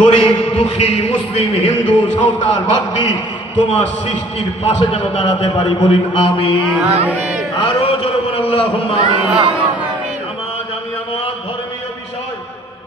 গরিব দুঃখী মুসলিম হিন্দু সাঁওতাল বাগদি তোমার সৃষ্টির পাশে যেন দাঁড়াতে পারি, বলিন আমিন। আরো জোরে বলুন আল্লাহুম্মা আমিন। নামাজ আমি আমার ধর্মীয় বিষয়,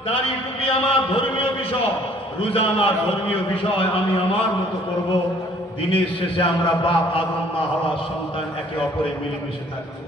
দাড়ি টুপি আমার ধর্মীয় বিষয়, রোজা আমার ধর্মীয় বিষয়, আমি আমার মতো করব। দিনের শেষে আমরা বাপ আদম মা হাওয়ার সন্তান, একে অপরে মিলেমিশে থাকবো।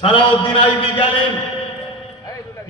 সালাউদ্দিন আইবি গেলেন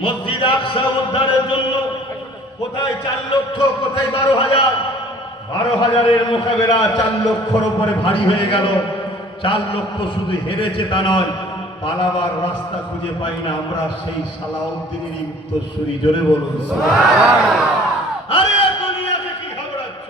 মসজিদ আকসা উদ্ধারের জন্য। কোথায় 4 লক্ষ, কোথায় 12,000। 12,000-এর মোকাবেলা 4 লক্ষর উপরে ভারী হয়ে গেল। 4 লক্ষ শুধু হেরেছে তা নয়, পালাবার রাস্তা খুঁজে পাই না আমরা। সেই সালাউদ্দিনেরই উত্তরসূরি, জোরে বলুন সুবহানাল্লাহ। আরে দুনিয়াকে কি ঘাবড়াচ্ছ?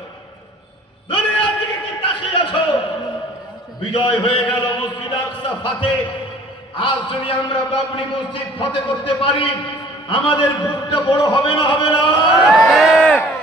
দুনিয়ার দিকে কি তাকিয়ে আছো? বিজয় হয়ে গেল, মসজিদ আকসা ফাতে। আজ যদি আমরা বাবরি মসজিদ ফাতে করতে পারি, আমাদের বুকটা বড় হবে না? হবে না?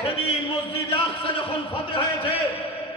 সেদিন মসজিদ আকসা যখন ফাতে হয়েছে,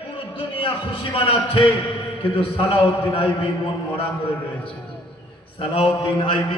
পুরো দুনিয়া খুশি মানাচ্ছে, কিন্তু সালাউদ্দিন আইবি মন মরা করে রয়েছে। সালাউদ্দিন আইবি